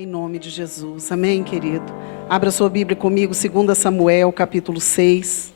Em nome de Jesus. Amém, querido? Abra sua Bíblia comigo, 2 Samuel, capítulo 6.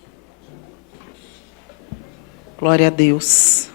Glória a Deus.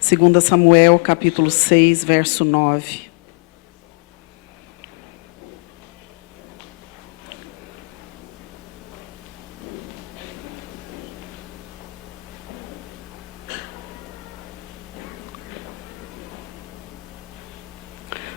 2 Samuel, capítulo 6, verso 9.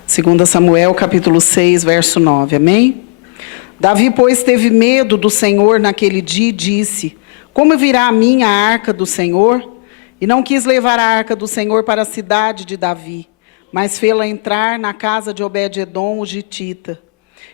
Segunda Samuel, capítulo 6, verso 9, amém? Davi, pois, teve medo do Senhor naquele dia e disse: como virá a mim a arca do Senhor? E não quis levar a arca do Senhor para a cidade de Davi, mas fê-la entrar na casa de Obed-edom, o gitita.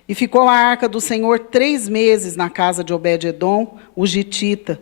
E ficou a arca do Senhor 3 meses na casa de Obed-edom, o gitita.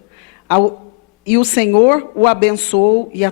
E o Senhor o abençoou e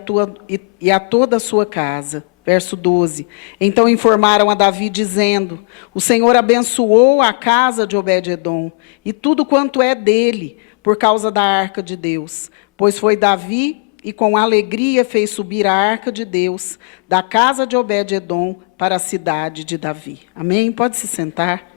a toda a sua casa. Verso 12. Então informaram a Davi, dizendo: o Senhor abençoou a casa de Obed-edom, e tudo quanto é dele, por causa da arca de Deus. Pois foi Davi, e com alegria fez subir a arca de Deus, da casa de Obed-edom, para a cidade de Davi. Amém? Pode se sentar.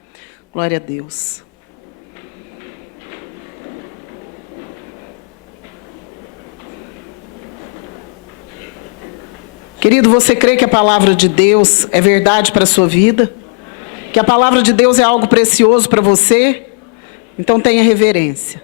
Glória a Deus. Querido, você crê que a palavra de Deus é verdade para a sua vida? Que a palavra de Deus é algo precioso para você? Então tenha reverência.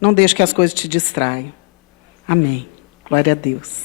Não deixe que as coisas te distraiam. Amém. Glória a Deus.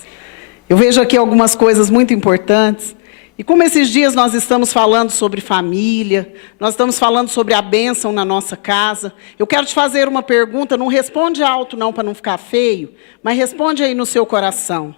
Eu vejo aqui algumas coisas muito importantes. E como esses dias nós estamos falando sobre família, nós estamos falando sobre a bênção na nossa casa, eu quero te fazer uma pergunta, não responde alto não, para não ficar feio, mas responde aí no seu coração.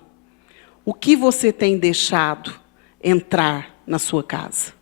O que você tem deixado entrar na sua casa?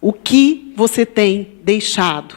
O que você tem deixado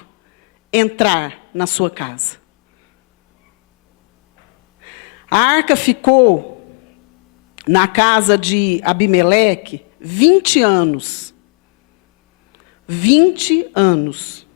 entrar na sua casa? A arca ficou na casa de Abimeleque 20 anos. 20 anos.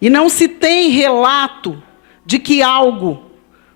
E não se tem relato de que algo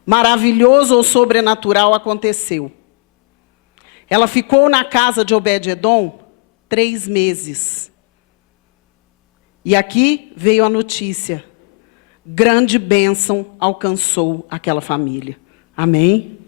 maravilhoso ou sobrenatural aconteceu. Ela ficou na casa de Obed-edom 3 meses. E aqui veio a notícia: grande bênção alcançou aquela família. Amém?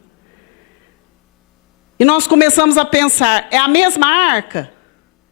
E nós começamos a pensar: é a mesma arca?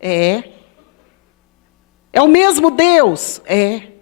É. É o mesmo Deus? É.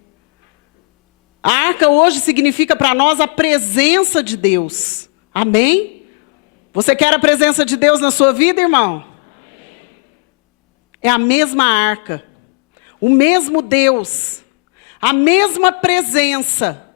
A arca hoje significa para nós a presença de Deus. Amém? Você quer a presença de Deus na sua vida, irmão? É a mesma arca. O mesmo Deus. A mesma presença.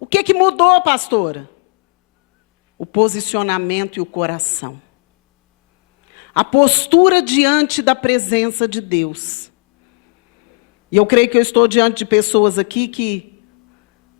O que mudou, pastora? O posicionamento e o coração. A postura diante da presença de Deus. E eu creio que eu estou diante de pessoas aqui que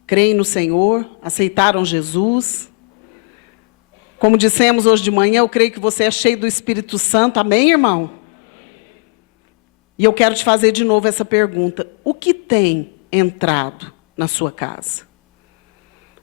creem no Senhor, aceitaram Jesus. Como dissemos hoje de manhã, eu creio que você é cheio do Espírito Santo. Amém, irmão? E eu quero te fazer de novo essa pergunta: o que tem entrado na sua casa?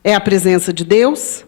É a presença de Deus?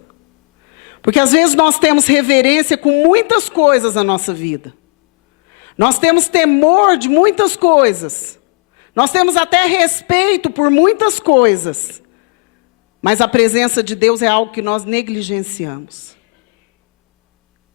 Porque às vezes nós temos reverência com muitas coisas na nossa vida. Nós temos temor de muitas coisas. Nós temos até respeito por muitas coisas. Mas a presença de Deus é algo que nós negligenciamos.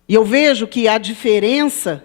E eu vejo que a diferença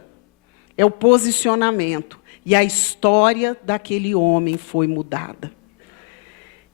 é o posicionamento. E a história daquele homem foi mudada.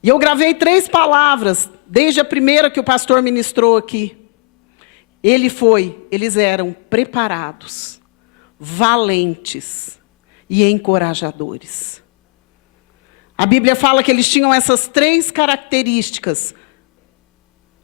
E eu gravei 3 palavras, desde a primeira que o pastor ministrou aqui. Eles eram preparados, valentes e encorajadores. A Bíblia fala que eles tinham essas 3 características.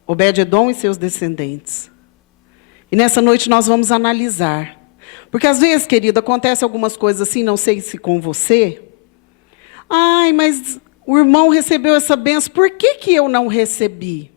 Obed-edom e seus descendentes. E nessa noite nós vamos analisar. Porque às vezes, querido, acontece algumas coisas assim, não sei se com você. Ai, mas o irmão recebeu essa bênção, por que eu não recebi?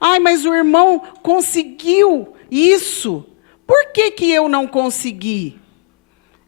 Ai, mas o irmão conseguiu isso, por que eu não consegui?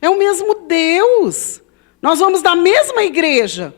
É o mesmo Deus. Nós vamos da mesma igreja.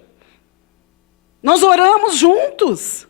Nós oramos juntos.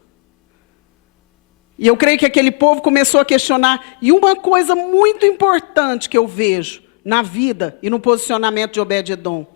E eu creio que aquele povo começou a questionar. E uma coisa muito importante que eu vejo na vida e no posicionamento de Obed-edom?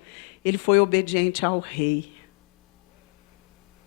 Ele foi obediente ao rei.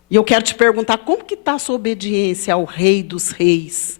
E eu quero te perguntar, como que está a sua obediência ao Rei dos Reis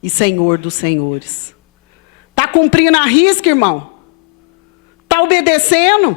e Senhor dos Senhores? Está cumprindo a risca, irmão? Está obedecendo?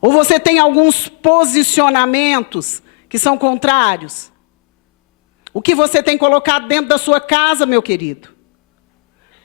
Ou você tem alguns posicionamentos que são contrários? O que você tem colocado dentro da sua casa, meu querido?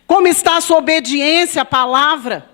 Como está a sua obediência à palavra?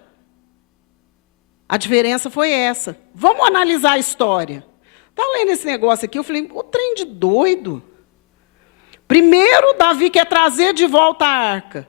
A diferença foi essa. Vamos analisar a história. Estava lendo esse negócio aqui, eu falei, o trem de doido. Primeiro, Davi quer trazer de volta a arca.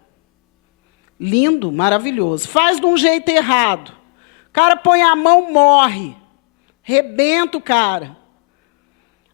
Lindo, maravilhoso. Faz de um jeito errado. O cara põe a mão, morre. Rebenta o cara.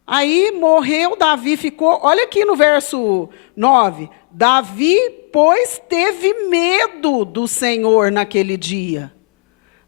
Aí morreu, Davi ficou... Olha aqui no verso 9. Davi, pois, teve medo do Senhor naquele dia.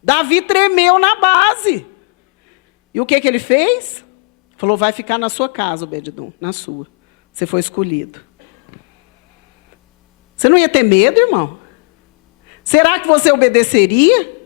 Davi tremeu na base. E o que ele fez? Falou, vai ficar na sua casa, Obed-edom, na sua. Você foi escolhido. Você não ia ter medo, irmão? Será que você obedeceria?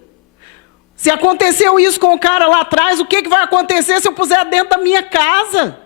Se aconteceu isso com o cara lá atrás, o que vai acontecer se eu puser dentro da minha casa?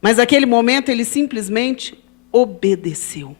Mas naquele momento ele simplesmente obedeceu.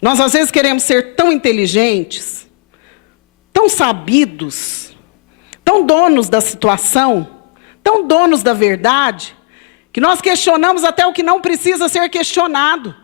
Nós às vezes queremos ser tão inteligentes, tão sabidos, tão donos da situação, tão donos da verdade, que nós questionamos até o que não precisa ser questionado.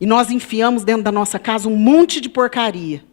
E nós enfiamos dentro da nossa casa um monte de porcaria.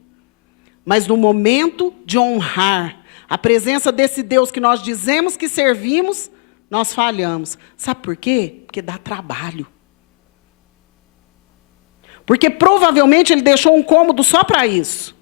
Mas no momento de honrar a presença desse Deus que nós dizemos que servimos, nós falhamos. Sabe por quê? Porque dá trabalho. Porque provavelmente ele deixou um cômodo só para isso.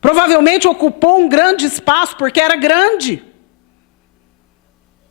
Provavelmente ocupou um grande espaço porque era grande.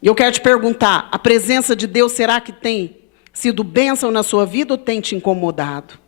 E eu quero te perguntar, a presença de Deus será que tem sido bênção na sua vida ou tem te incomodado?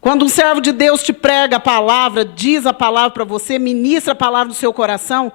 Quando um servo de Deus te prega a palavra, diz a palavra para você, ministra a palavra do seu coração,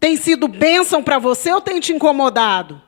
tem sido bênção para você ou tem te incomodado?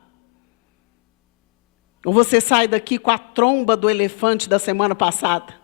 Ou você sai daqui com a tromba do elefante da semana passada?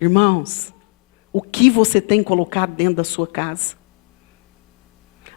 Irmãos, o que você tem colocado dentro da sua casa?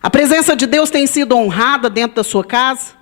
A presença de Deus tem sido honrada dentro da sua casa?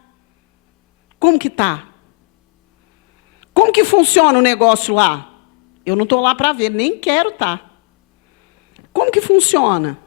Como que está? Como que funciona o negócio lá? Eu não estou lá para ver, nem quero estar. Como que funciona?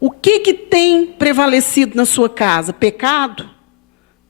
O que tem prevalecido na sua casa? Pecado?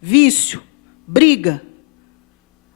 Vício? Briga?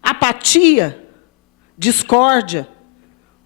Apatia? Discórdia?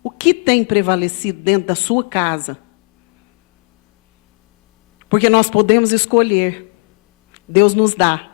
O que tem prevalecido dentro da sua casa? Porque nós podemos escolher. Deus nos dá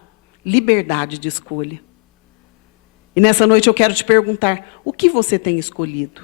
liberdade de escolha. E nessa noite eu quero te perguntar, o que você tem escolhido?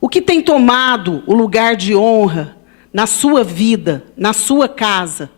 O que tem tomado o lugar de honra na sua vida, na sua casa?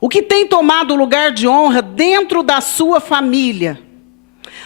O que tem tomado o lugar de honra dentro da sua família?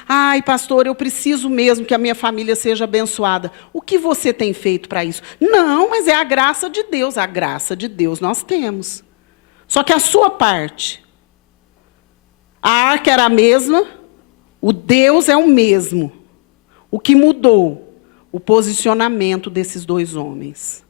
Ai, pastor, eu preciso mesmo que a minha família seja abençoada. O que você tem feito para isso? Não, mas é a graça de Deus. A graça de Deus nós temos. Só que a sua parte, a arca era a mesma, o Deus é o mesmo. O que mudou? O posicionamento desses dois homens.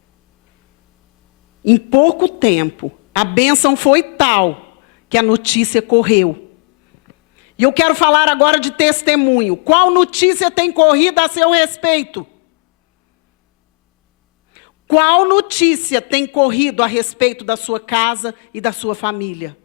Em pouco tempo, a bênção foi tal que a notícia correu. E eu quero falar agora de testemunho. Qual notícia tem corrido a seu respeito? Qual notícia tem corrido a respeito da sua casa e da sua família?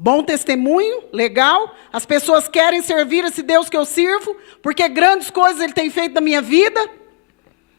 Bom testemunho, legal. As pessoas querem servir esse Deus que eu sirvo, porque grandes coisas Ele tem feito na minha vida.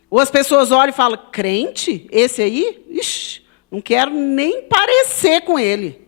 Ou as pessoas olham e falam, crente? Esse aí? Ixi, não quero nem parecer com ele.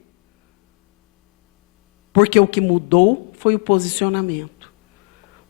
Porque o que mudou foi o posicionamento.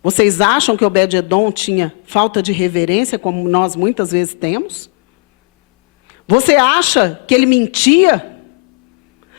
Vocês acham que Obed-edom tinha falta de reverência, como nós muitas vezes temos? Você acha que ele mentia?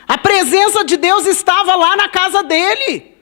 A presença de Deus estava lá na casa dele.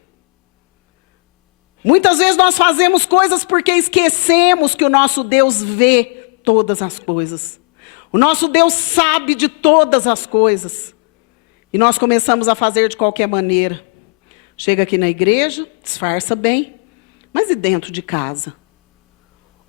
Muitas vezes nós fazemos coisas porque esquecemos que o nosso Deus vê todas as coisas. O nosso Deus sabe de todas as coisas. E nós começamos a fazer de qualquer maneira. Chega aqui na igreja, disfarça bem, Mas e dentro de casa?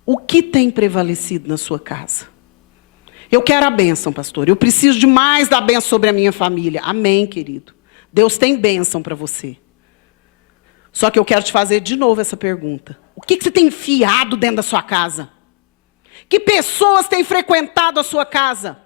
O que tem prevalecido na sua casa? Eu quero a bênção, pastor. Eu preciso de mais da bênção sobre a minha família. Amém, querido. Deus tem bênção para você. Só que eu quero te fazer de novo essa pergunta. O que você tem enfiado dentro da sua casa? Que pessoas têm frequentado a sua casa?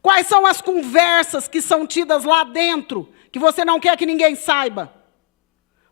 Quais são as conversas que são tidas lá dentro, que você não quer que ninguém saiba?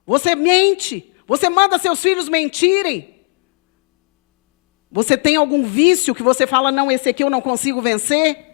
Você mente? Você manda seus filhos mentirem? Você tem algum vício que você fala, não, esse aqui eu não consigo vencer?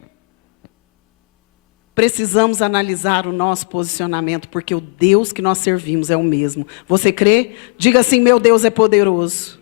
Precisamos analisar o nosso posicionamento, porque o Deus que nós servimos é o mesmo. Você crê? Diga assim, meu Deus é poderoso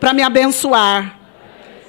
para me abençoar.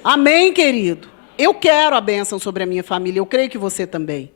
Amém, querido? Eu quero a bênção sobre a minha família, eu creio que você também.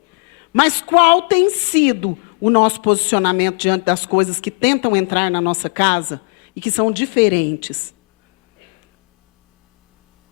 Mas qual tem sido o nosso posicionamento diante das coisas que tentam entrar na nossa casa e que são diferentes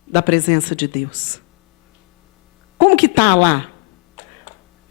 da presença de Deus? Como que está lá?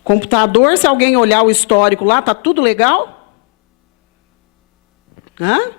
Computador, se alguém olhar o histórico lá, está tudo legal? Hã?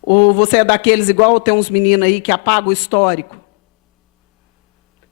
Ou você é daqueles, igual tem uns meninos aí que apagam o histórico?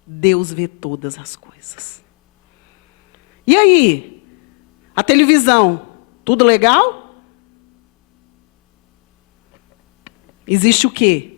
Deus vê todas as coisas. E aí? A televisão, tudo legal? Existe o quê?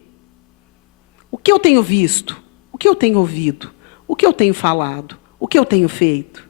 O que eu tenho visto? O que eu tenho ouvido? O que eu tenho falado? O que eu tenho feito?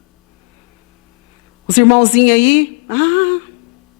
Os irmãozinhos aí,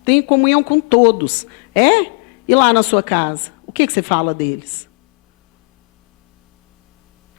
tem comunhão com todos. É? E lá na sua casa? O que você fala deles?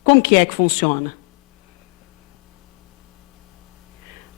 Como que é que funciona?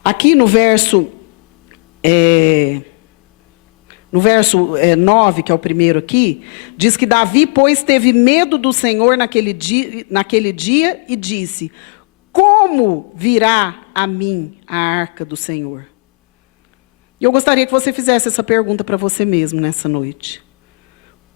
Aqui no verso 9, que é o primeiro aqui, diz que Davi, pois, teve medo do Senhor naquele dia e disse, como virá a mim a arca do Senhor? E eu gostaria que você fizesse essa pergunta para você mesmo nessa noite.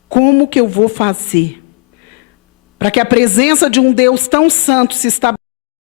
Como que eu vou fazer para que a presença de um Deus tão santo se estabeleça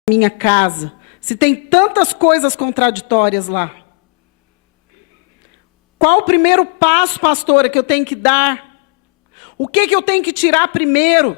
na minha casa, se tem tantas coisas contraditórias lá? Qual o primeiro passo, pastora, que eu tenho que dar? O que eu tenho que tirar primeiro?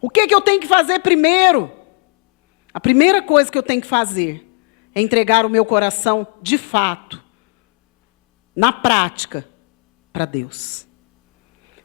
O que eu tenho que fazer primeiro? A primeira coisa que eu tenho que fazer é entregar o meu coração, de fato, na prática, para Deus.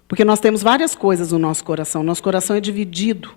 Porque nós temos várias coisas no nosso coração. Nosso coração é dividido.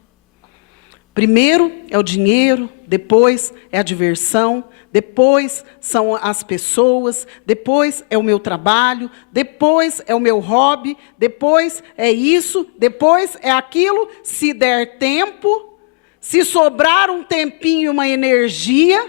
Primeiro é o dinheiro, depois é a diversão, depois são as pessoas, depois é o meu trabalho, depois é o meu hobby, depois é isso, depois é aquilo. Se der tempo, se sobrar um tempinho e uma energia,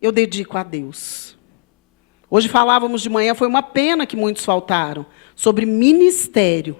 eu dedico a Deus. Hoje falávamos de manhã, foi uma pena que muitos faltaram, sobre ministério.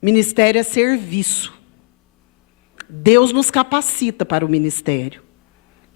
Ministério é serviço. Deus nos capacita para o ministério.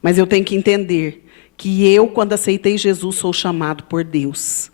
Mas eu tenho que entender que eu, quando aceitei Jesus, sou chamado por Deus.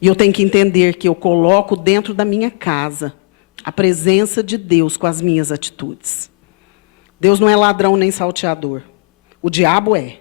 E eu tenho que entender que eu coloco dentro da minha casa a presença de Deus com as minhas atitudes. Deus não é ladrão nem salteador. O diabo é.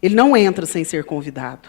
Ele não entra sem ser convidado.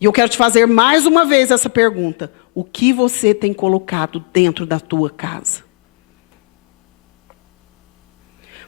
E eu quero te fazer mais uma vez essa pergunta. O que você tem colocado dentro da tua casa?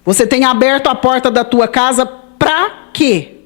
Você tem aberto a porta da tua casa para quê?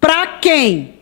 Para quem?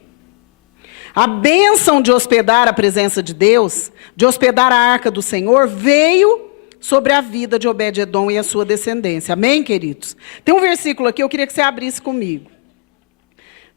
A bênção de hospedar a presença de Deus, de hospedar a arca do Senhor, veio sobre a vida de Obed-edom e a sua descendência. Amém, queridos? Tem um versículo aqui, eu queria que você abrisse comigo.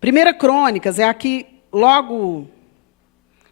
1 Crônicas, é aqui, logo,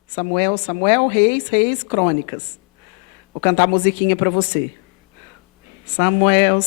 Samuel, Reis, Crônicas. Vou cantar a musiquinha para você. Samuel,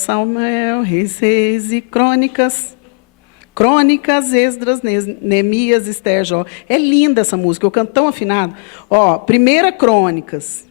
Reis e Crônicas. Crônicas, Esdras, Neemias, Esther, Jó. É linda essa música, eu canto tão afinado. 1 Crônicas,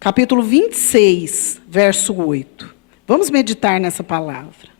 capítulo 26, verso 8. Vamos meditar nessa palavra.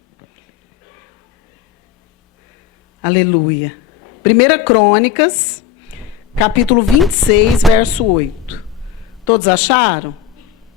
Aleluia. 1 Crônicas, capítulo 26, verso 8. Todos acharam?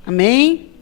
Amém?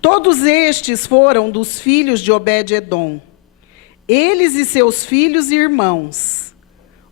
Todos estes foram dos filhos de Obed-edom. Eles e seus filhos e irmãos,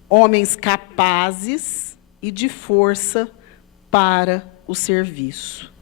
homens capazes e de força para o serviço.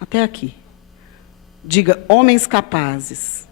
Até aqui. Diga, homens capazes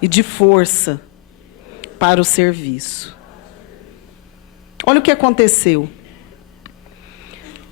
e de força para o serviço. Olha o que aconteceu.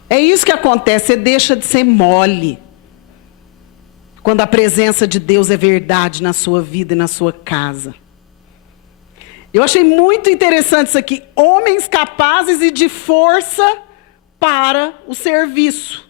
É isso que acontece, você deixa de ser mole. Quando a presença de Deus é verdade na sua vida e na sua casa. Eu achei muito interessante isso aqui. Homens capazes e de força para o serviço.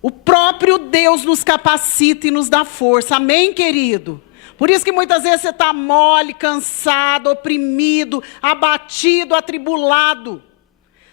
O próprio Deus nos capacita e nos dá força. Amém, querido? Por isso que muitas vezes você está mole, cansado, oprimido, abatido, atribulado.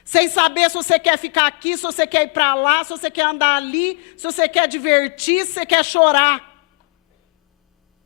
Sem saber se você quer ficar aqui, se você quer ir para lá, se você quer andar ali, se você quer divertir, se você quer chorar.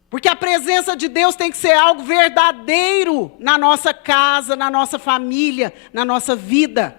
Porque a presença de Deus tem que ser algo verdadeiro na nossa casa, na nossa família, na nossa vida.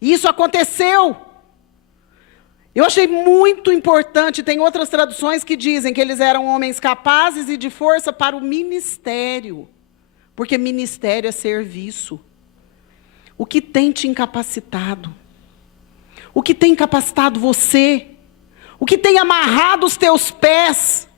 E isso aconteceu. Eu achei muito importante, tem outras traduções que dizem que eles eram homens capazes e de força para o ministério. Porque ministério é serviço. O que tem te incapacitado? O que tem incapacitado você? O que tem amarrado os teus pés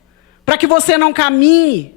para que você não caminhe?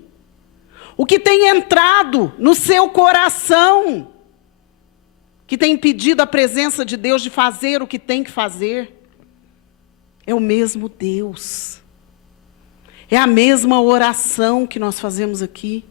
O que tem entrado no seu coração que tem impedido a presença de Deus de fazer o que tem que fazer? É o mesmo Deus. É a mesma oração que nós fazemos aqui.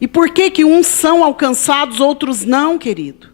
E por que uns são alcançados, outros não, querido?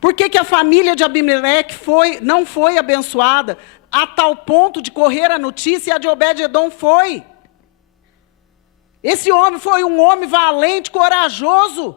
Por que a família de Abimeleque não foi abençoada a tal ponto de correr a notícia e a de Obed-edom foi? Esse homem foi um homem valente, corajoso.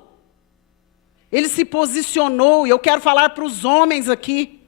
Ele se posicionou, e eu quero falar para os homens aqui.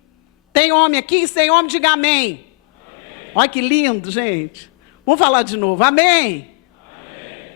Tem homem aqui? Se tem homem, diga amém. Amém. Olha que lindo, gente. Vamos falar de novo. Amém.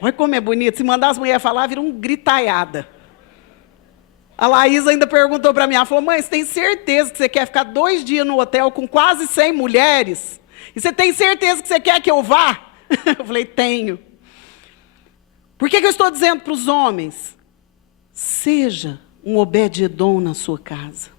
Olha como é bonito. Se mandar as mulheres falar, vira um gritaiada. A Laís ainda perguntou para mim, ela falou, mãe, você tem certeza que você quer ficar 2 dias no hotel com quase 100 mulheres? E você tem certeza que você quer que eu vá? Eu falei, tenho. Por que eu estou dizendo para os homens? Seja um Obed-edom na sua casa.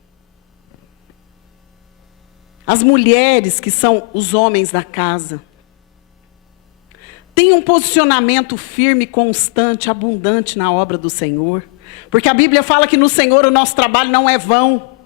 As mulheres que são os homens da casa. Tenha um posicionamento firme, constante, abundante na obra do Senhor. Porque a Bíblia fala que no Senhor o nosso trabalho não é vão.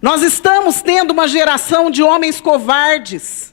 Nós estamos tendo uma geração de homens covardes.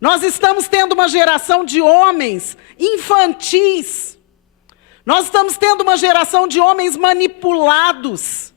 Nós estamos tendo uma geração de homens infantis. Nós estamos tendo uma geração de homens manipulados.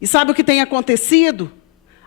E sabe o que tem acontecido?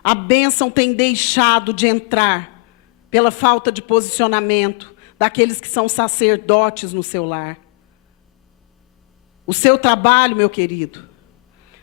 A bênção tem deixado de entrar pela falta de posicionamento daqueles que são sacerdotes no seu lar. O seu trabalho, meu querido,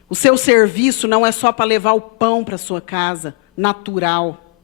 o seu serviço não é só para levar o pão para a sua casa, natural.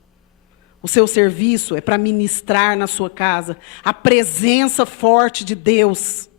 O seu serviço é para ministrar na sua casa a presença forte de Deus.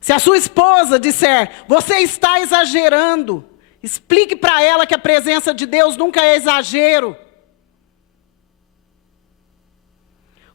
Se a sua esposa disser, você está exagerando, explique para ela que a presença de Deus nunca é exagero.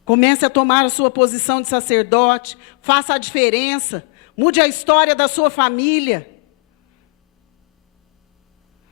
Comece a tomar a sua posição de sacerdote, faça a diferença, mude a história da sua família.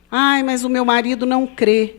Ai, mas o meu marido não crê.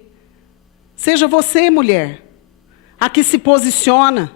Seja você, mulher, a que se posiciona.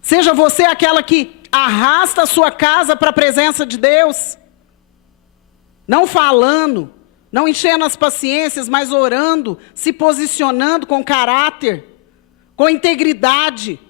Seja você aquela que arrasta a sua casa para a presença de Deus. Não falando, não enchendo as paciências, mas orando, se posicionando com caráter, com integridade,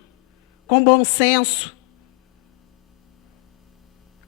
com bom senso.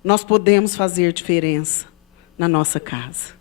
Nós podemos fazer diferença na nossa casa.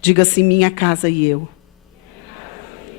Diga assim, minha casa e eu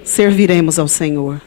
serviremos ao Senhor.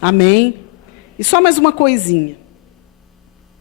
Amém? E só mais uma coisinha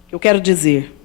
que eu quero dizer.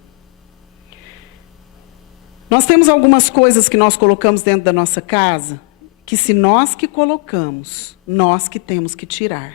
Nós temos algumas coisas que nós colocamos dentro da nossa casa, que se nós que colocamos, nós que temos que tirar.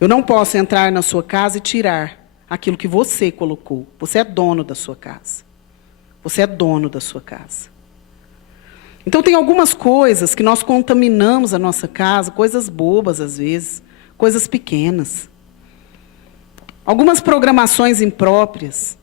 Eu não posso entrar na sua casa e tirar aquilo que você colocou. Você é dono da sua casa. Você é dono da sua casa. Então tem algumas coisas que nós contaminamos a nossa casa, coisas bobas às vezes, coisas pequenas. Algumas programações impróprias.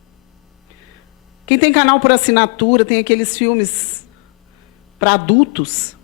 Quem tem canal por assinatura, tem aqueles filmes para adultos.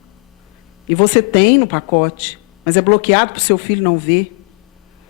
E você tem no pacote, mas é bloqueado para o seu filho não ver.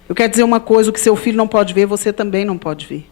Eu quero dizer uma coisa, o que seu filho não pode ver, você também não pode ver.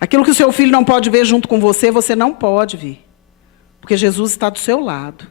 Aquilo que o seu filho não pode ver junto com você, você não pode ver. Porque Jesus está do seu lado.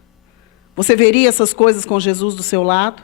Você veria essas coisas com Jesus do seu lado?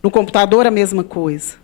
No computador, a mesma coisa.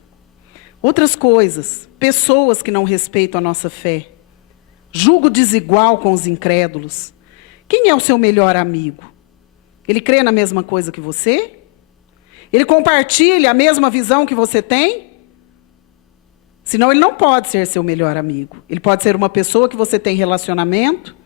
Outras coisas, pessoas que não respeitam a nossa fé. Julgo desigual com os incrédulos. Quem é o seu melhor amigo? Ele crê na mesma coisa que você? Ele compartilha a mesma visão que você tem? Senão ele não pode ser seu melhor amigo. Ele pode ser uma pessoa que você tem relacionamento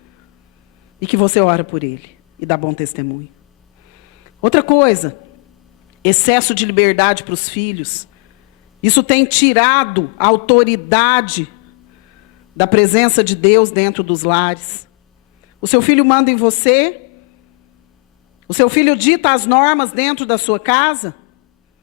e que você ora por ele e dá bom testemunho. Outra coisa, excesso de liberdade para os filhos. Isso tem tirado a autoridade da presença de Deus dentro dos lares. O seu filho manda em você. O seu filho dita as normas dentro da sua casa.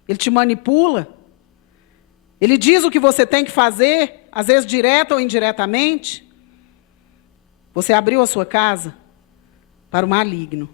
Ele te manipula. Ele diz o que você tem que fazer, às vezes direta ou indiretamente. Você abriu a sua casa para o maligno.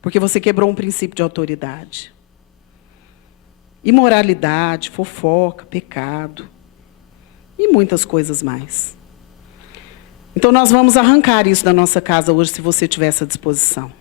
Porque você quebrou um princípio de autoridade. Imoralidade, fofoca, pecado. E muitas coisas mais. Então nós vamos arrancar isso da nossa casa hoje, se você tiver essa disposição.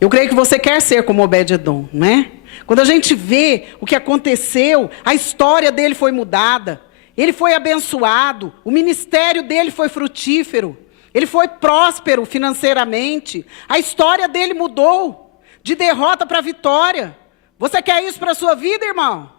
Eu creio que você quer ser como Obed-Edom, não é? Quando a gente vê o que aconteceu, a história dele foi mudada. Ele foi abençoado, o ministério dele foi frutífero. Ele foi próspero financeiramente. A história dele mudou de derrota para vitória. Você quer isso para a sua vida, irmão?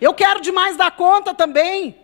Eu quero demais dar conta também.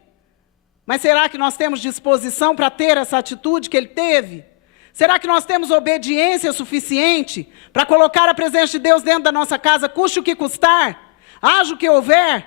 Mas será que nós temos disposição para ter essa atitude que ele teve? Será que nós temos obediência suficiente para colocar a presença de Deus dentro da nossa casa, custe o que custar, haja o que houver?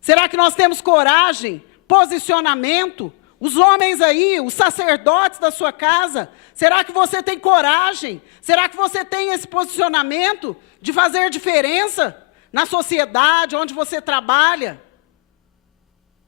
Será que nós temos coragem, posicionamento? Os homens aí, os sacerdotes da sua casa, será que você tem coragem? Será que você tem esse posicionamento de fazer diferença na sociedade, onde você trabalha?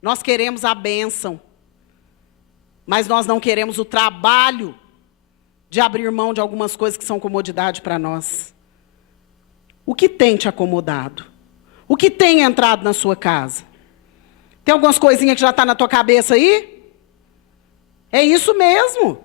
Nós queremos a bênção, mas nós não queremos o trabalho de abrir mão de algumas coisas que são comodidade para nós. O que tem te acomodado? O que tem entrado na sua casa? Tem algumas coisinhas que já estão na tua cabeça aí? É isso mesmo.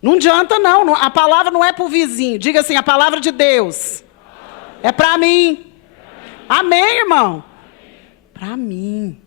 Não adianta não, a palavra não é para o vizinho. Diga assim, a palavra de Deus é para mim. Amém, irmão? Para mim.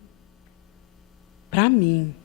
Para mim.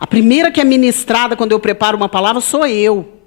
A primeira que é ministrada quando eu preparo uma palavra sou eu.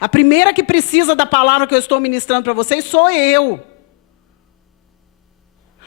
A primeira que precisa da palavra que eu estou ministrando para vocês sou eu.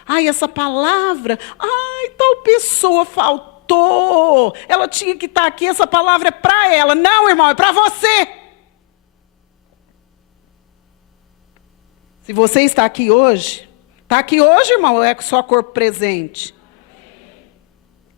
Ai, essa palavra, ai, tal pessoa faltou. Ela tinha que estar aqui, essa palavra é para ela. Não, irmão, é para você. Se você está aqui hoje, irmão, ou é com só corpo presente?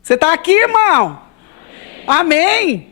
Você está aqui, irmão? Amém.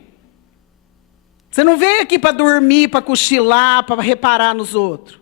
Você não veio aqui para dormir, para cochilar, para reparar nos outros.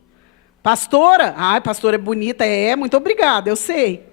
Pastora? Ai, pastora é bonita. É, muito obrigada, eu sei.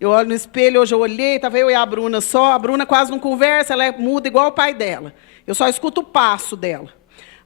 Eu olho no espelho, hoje eu olhei, estava eu e a Bruna só. A Bruna quase não conversa, ela é muda igual o pai dela. Eu só escuto o passo dela.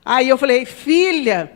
Aí eu falei, filha,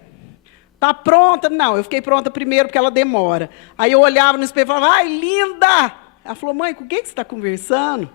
tá pronta? Não, eu fiquei pronta primeiro porque ela demora. Aí eu olhava no espelho e falava, ai, linda! Ela falou, mãe, com quem que você está conversando?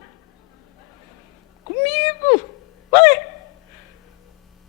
Comigo. Ué.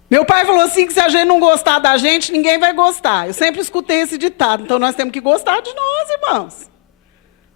Meu pai falou assim, que se a gente não gostar da gente, ninguém vai gostar. Eu sempre escutei esse ditado, então nós temos que gostar de nós, irmãos.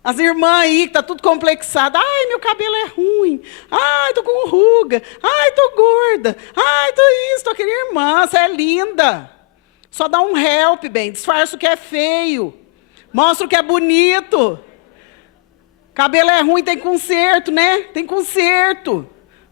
As irmãs aí, que está tudo complexado. Ai, meu cabelo é ruim. Ai, estou com ruga. Ai, estou gorda. Ai, estou isso, estou aquele. Irmã, você é linda. Só dá um help, bem. Disfarça o que é feio. Mostra o que é bonito. Cabelo é ruim, tem conserto, né? Tem conserto.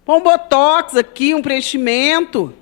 Põe um botox aqui, um preenchimento.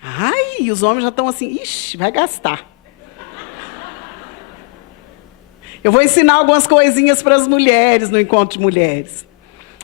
Ai, os homens já estão assim, ixi, vai gastar. Eu vou ensinar algumas coisinhas para as mulheres no encontro de mulheres.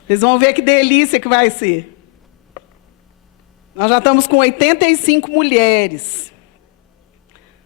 Vocês vão ver que delícia que vai ser. Nós já estamos com 85 mulheres.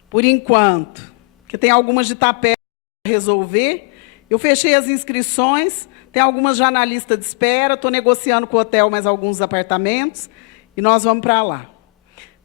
Por enquanto. Porque tem algumas de tapete resolver. Eu fechei as inscrições, tem algumas já na lista de espera, estou negociando com o hotel mais alguns apartamentos, e nós vamos para lá.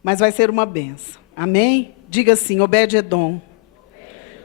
Mas vai ser uma benção. Amém? Diga assim: Obed-Edom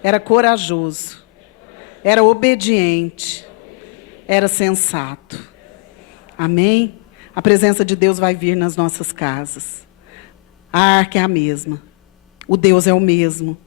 era corajoso, era obediente, era sensato. Amém? A presença de Deus vai vir nas nossas casas. A arca é a mesma. O Deus é o mesmo.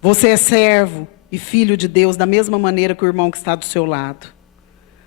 Você é servo e filho de Deus da mesma maneira que o irmão que está do seu lado.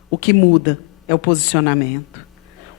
O que muda é o posicionamento.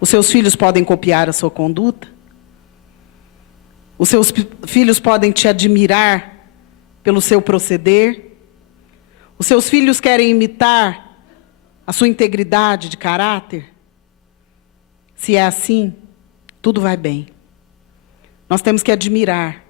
Os seus filhos podem copiar a sua conduta? Os seus filhos podem te admirar pelo seu proceder? Os seus filhos querem imitar a sua integridade de caráter? Se é assim, tudo vai bem. Nós temos que admirar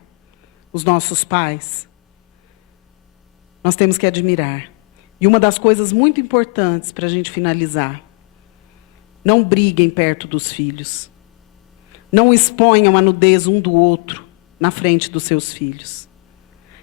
os nossos pais. Nós temos que admirar. E uma das coisas muito importantes para a gente finalizar: não briguem perto dos filhos. Não exponham a nudez um do outro na frente dos seus filhos.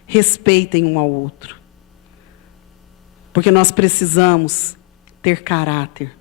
Respeitem um ao outro. Porque nós precisamos ter caráter.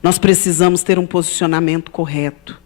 Nós precisamos ter um posicionamento correto,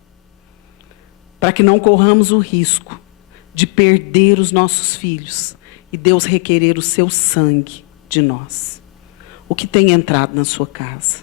para que não corramos o risco de perder os nossos filhos e Deus requerer o seu sangue de nós. O que tem entrado na sua casa?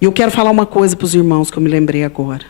E eu quero falar uma coisa para os irmãos que eu me lembrei agora.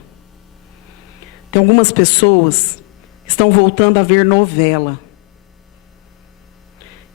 Tem algumas pessoas que estão voltando a ver novela.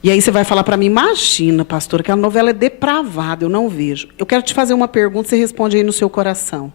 E aí você vai falar para mim: imagina, pastor, aquela novela é depravada, eu não vejo. Eu quero te fazer uma pergunta, você responde aí no seu coração.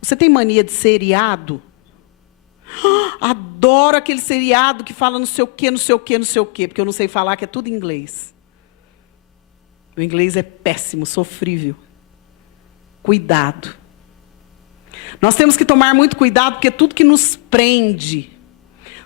Você tem mania de seriado? Adoro aquele seriado que fala não sei o quê, não sei o quê, não sei o quê, porque eu não sei falar, que é tudo em inglês. O inglês é péssimo, sofrível. Cuidado. Nós temos que tomar muito cuidado, porque tudo que nos prende,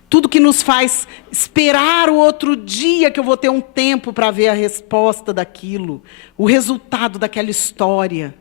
tudo que nos faz esperar o outro dia que eu vou ter um tempo para ver a resposta daquilo, o resultado daquela história,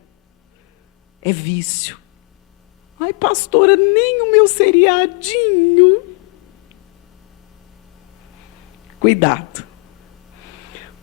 é vício. Ai, pastora, nem o meu seriadinho. Cuidado.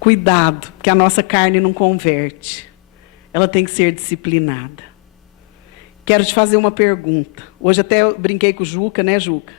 Cuidado, porque a nossa carne não converte. Ela tem que ser disciplinada. Quero te fazer uma pergunta. Hoje até eu brinquei com o Juca, né, Juca?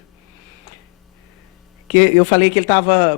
Que eu falei que ele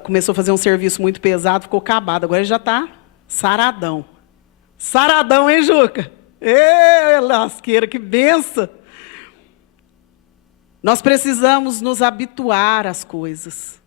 começou a fazer um serviço muito pesado, ficou acabado. Agora ele já está saradão. Saradão, hein, Juca? Ê, lasqueira, que benção! Nós precisamos nos habituar às coisas.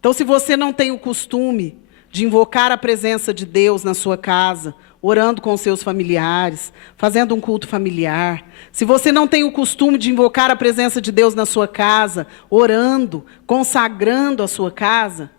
Então, se você não tem o costume de invocar a presença de Deus na sua casa, orando com seus familiares, fazendo um culto familiar, se você não tem o costume de invocar a presença de Deus na sua casa, orando, consagrando a sua casa,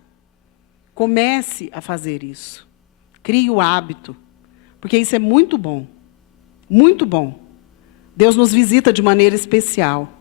comece a fazer isso. Crie o hábito, porque isso é muito bom. Muito bom. Deus nos visita de maneira especial.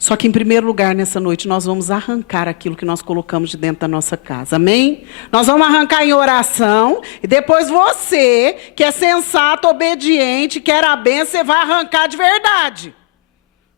Só que, em primeiro lugar, nessa noite, nós vamos arrancar aquilo que nós colocamos de dentro da nossa casa. Amém? Nós vamos arrancar em oração. E depois você, que é sensato, obediente, quer a bênção, você vai arrancar de verdade.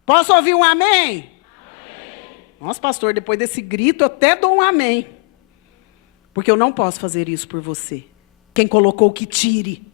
Posso ouvir um amém? Amém. Nossa, pastor, depois desse grito, eu até dou um amém. Porque eu não posso fazer isso por você. Quem colocou, que tire.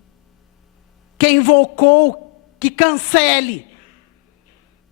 Quem invocou, que cancele.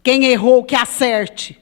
Quem errou, que acerte.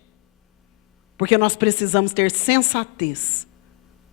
Porque nós precisamos ter sensatez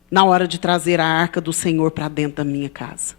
na hora de trazer a arca do Senhor para dentro da minha casa.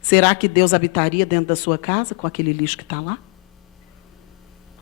Será que Deus habitaria dentro da sua casa com aquele lixo que está lá?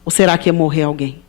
Ou será que ia morrer alguém?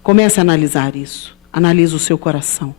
Comece a analisar isso. Analise o seu coração.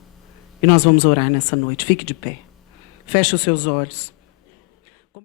E nós vamos orar nessa noite. Fique de pé. Feche os seus olhos.